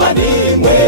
manimwe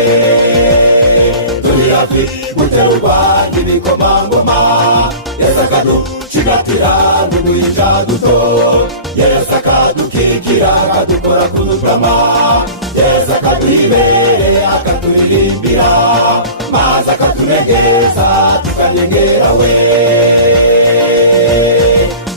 turi hafi guterurwa n'ibikomangoma Yesu akaducigatira n'uduhinja duto Yesu akadukikira akadukora kudutama Yesu akaduhibere akaturirimbira maze akatunegeza tukanyengera we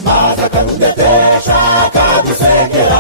maze akadutetesha akadusengera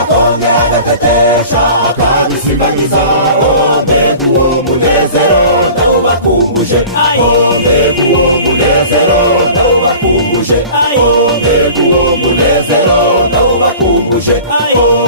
akongera agatetesha akadusimbagiza mbega uwo munezero ndawubakumbuje mbega uwo munezero ndawubakumbuje mbega uwo munezero ndawubakumbuje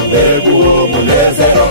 mbega uwo munezero